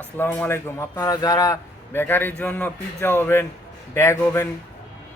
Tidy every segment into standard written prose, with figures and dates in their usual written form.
আসসালামু আলাইকুম। আপনারা যারা বেকারির জন্য pizza oven, bag oven,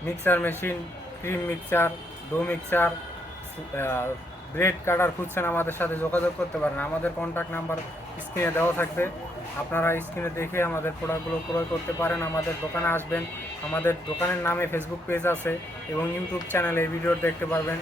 mixer machine, cream mixer, dough mixer, bread cutter খুঁজছেন, আমাদের সাথে যোগাযোগ করতে পারেন। আমাদের কন্ট্যাক্ট নাম্বার স্ক্রিনে দেওয়া থাকবে। আপনারা স্ক্রিনে দেখে আমাদের প্রোডাক্টগুলো ক্রয় করতে পারেন। আমাদের দোকানে আসবেন। আমাদের দোকানের নামে ফেসবুক পেজ আছে এবং ইউটিউব চ্যানেলে এই ভিডিও দেখতে পারবেন।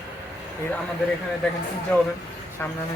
আমাদের এখানে দেখেন পিৎজা ওভেন, সামনে আমি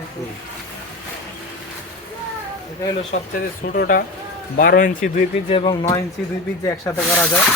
এটা হলো সবচেয়ে ছোটোটা, 12 ইঞ্চি 2 পিস এবং 9 ইঞ্চি 2 পিস একসাথে করা যায়।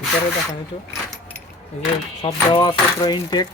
ভিতরে দেখেন একটু, এই যে সব দেওয়া আছে, পুরো ইনটেক,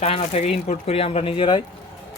চায়না থেকে ইম্পোর্ট করি আমরা নিজেরাই,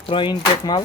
পুরো ইনটেক মাল।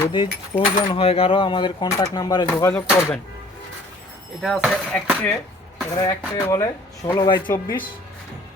যদি প্রয়োজন হয় কারো, আমাদের কন্ট্যাক্ট নাম্বারে যোগাযোগ করবেন। এটা আছে এক ট্রে, এটা এক ট্রে বলে 16x24,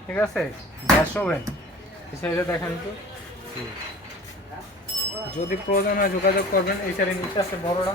ঠিক আছে, গ্যাস ওভেন। এটা দেখেন একটু, যদি প্রয়োজন হয় যোগাযোগ করবেন। এই সাইডে নিচে আছে বড়টা,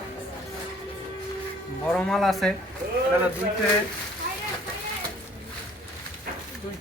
বড় মাল আছে, তাহলে দুই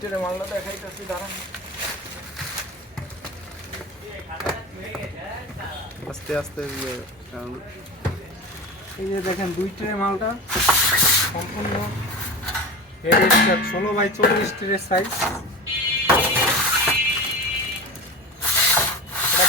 ট্রে মালটা দেখাইতেছি, দাঁড়ান। আস্তে আস্তে এই যে দেখেন 2 ট্রে মালটা সম্পূর্ণ 16x24 ট্রের সাইজ।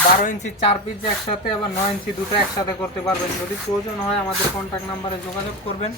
12 ইঞ্চি 4 পিস একসাথে, আবার 9 ইঞ্চি দুটো একসাথে করতে পারবেন। যদি প্রয়োজন হয় আমাদের কন্ট্যাক্ট নাম্বারে যোগাযোগ করবেন,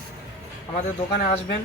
আমাদের দোকানে আসবেন,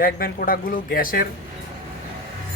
দেখবেন প্রোডাক্টগুলো গ্যাসের,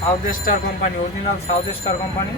south star company, original south star company.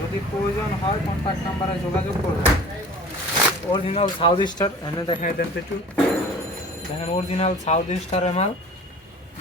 যদি প্রয়োজন হয় কন্ট্যাক্ট নাম্বারে যোগাযোগ করবেন। অরিজিনাল সাউথ স্টার, এনে দেখাই দেন একটু, দেখেন অরিজিনাল সাউথ স্টারের মাল,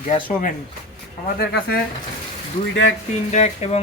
গ্যাস ওভেন। আমাদের কাছে 2 ডেক, 3 ডেক এবং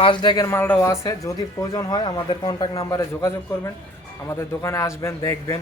5 ডেকের মালটাও আছে। যদি প্রয়োজন হয় আমাদের কন্ট্যাক্ট নাম্বারে যোগাযোগ করবেন, আমাদের দোকানে আসবেন, দেখবেন,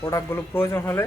প্রোডাক্টগুলো প্রয়োজন হলে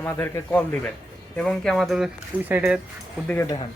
আমাদেরকে কল দিবেন। এবং কি আমাদের ওই সাইডের ওদিকে দেখেন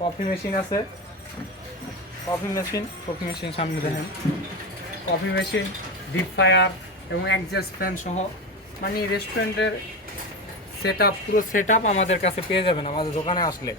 কফি মেশিন আছে, কফি মেশিন সামনে দেখেন, কফি মেশিন, ডিপ ফায়ার এবং অ্যাডজাস্ট ফ্যান সহ, মানে রেস্টুরেন্টের পুরো সেট আমাদের কাছে পেয়ে যাবেন আমাদের দোকানে আসলে।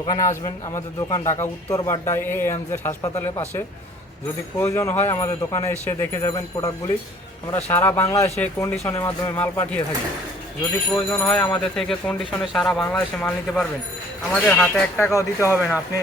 দোকানে আসবেন, আমাদের দোকান ঢাকা উত্তর বাড্ডায় AMZ হাসপাতালের পাশে। যদি প্রয়োজন হয় আমাদের দোকানে এসে দেখে যাবেন প্রোডাক্টগুলি। আমরা সারা বাংলাদেশে কন্ডিশনের মাধ্যমে মাল পাঠিয়ে থাকি। যদি প্রয়োজন হয় আমাদের থেকে কন্ডিশনে সারা বাংলাদেশে মাল নিতে পারবেন। আমাদের হাতে 1 টাকাও দিতে হবে না, আপনি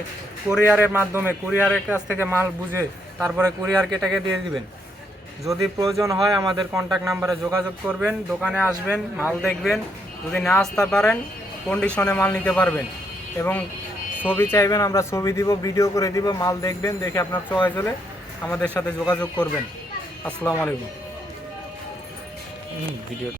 কুরিয়ারের মাধ্যমে, কুরিয়ারের কাছ থেকে মাল বুঝে তারপরে কুরিয়ারকে টাকা দিয়ে দিবেন। যদি প্রয়োজন হয় আমাদের কন্ট্যাক্ট নাম্বারে যোগাযোগ করবেন, দোকানে আসবেন, মাল দেখবেন। যদি না আসতে পারেন কন্ডিশনে মাল নিতে পারবেন। এবং ছবি চাইবেন, আমরা ছবি দিব, ভিডিও করে দিব, মাল দেখবেন, দেখে আপনার চয়েস হলে আমাদের সাথে যোগাযোগ করবেন। আসসালামু আলাইকুম। ভিডিও